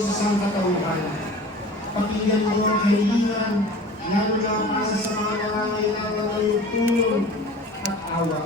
sa sangkatauhan. Pakinggan mo ang kahilingan, lalo na para sa mga nangangailangan ng iyong tulong at awa.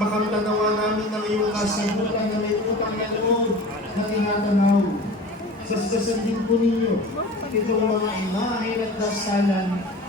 Makamtanawa namin ng iyong kasagutan na may utang na loob na tinatanaw. Sasasandin po ninyo itong mga imahe at dasalan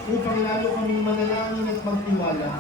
upang lalo kaming manalangin at magtiwala.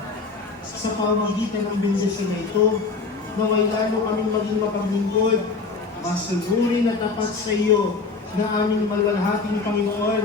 Sa pamamagitan ng bendisyon na ito, naway lalo kaming maging mapaglingkod, masunurin at tapat sa iyo na aming maluwalhating Panginoon,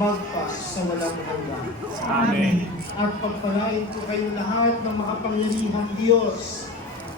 magpa sa walang hanggan. Amen. At pagpalain ko kayong lahat ng makapangyarihang Diyos,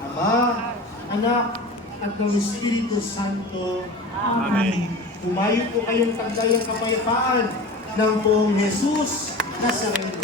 Ama, Anak, at ng Espiritu Santo. Amen. Humayo po kayong taglayang kapayapaan ng poong Jesus Nazareno.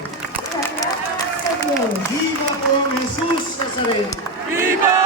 Viva poong Jesus Nazareno! Viva!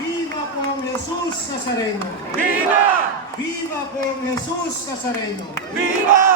Viva poong Jesus Nazareno! Viva! Viva poong Jesus Nazareno! Viva!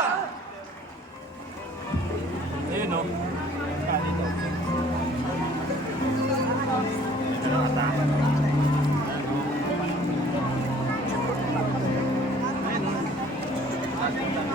Ayun o. Dito.